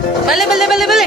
Bale, bale, bale, bale.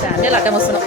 Daniel, até emocionou.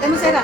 Temos será?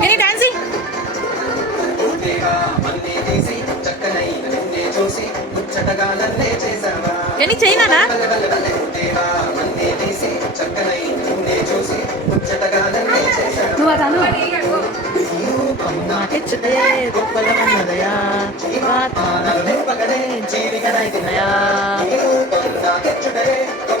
Can you dancing? Can you chain, Anna? నువ్వు అతను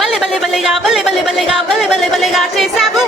Bale, bale, balega, bale, bale, balega, bale, bale, balega, చేసావు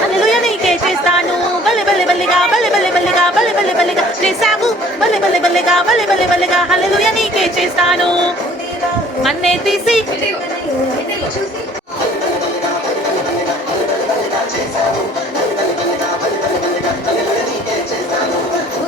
హల్లెలూయా నీకే చేస్తాను బలే బలే బలేగా బలే బలే బలేగా బలే బలే బలేగా చేసావు బలే బలే బలేగా బలే బలే బలేగా హల్లెలూయా నీకే చేస్తాను మన్నే తీసి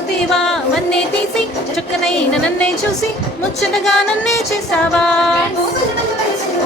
దేవా మన్నే తీసి చక్కనైన నన్నే చూసి ముచ్చటగా నన్నే చేసావా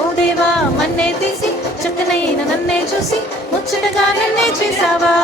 ఓ దేవా మన్నే తీసి చక్కనైన నన్నే చూసి ముచ్చటగా నన్నే చేసావా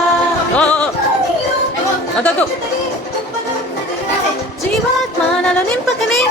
అదదు జీవాత్మ నన్ను నింపకనే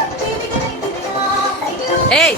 ఏయ్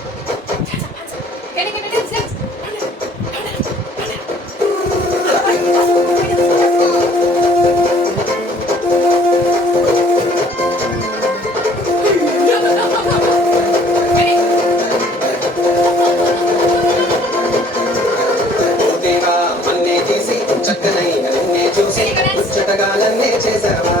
చేసావా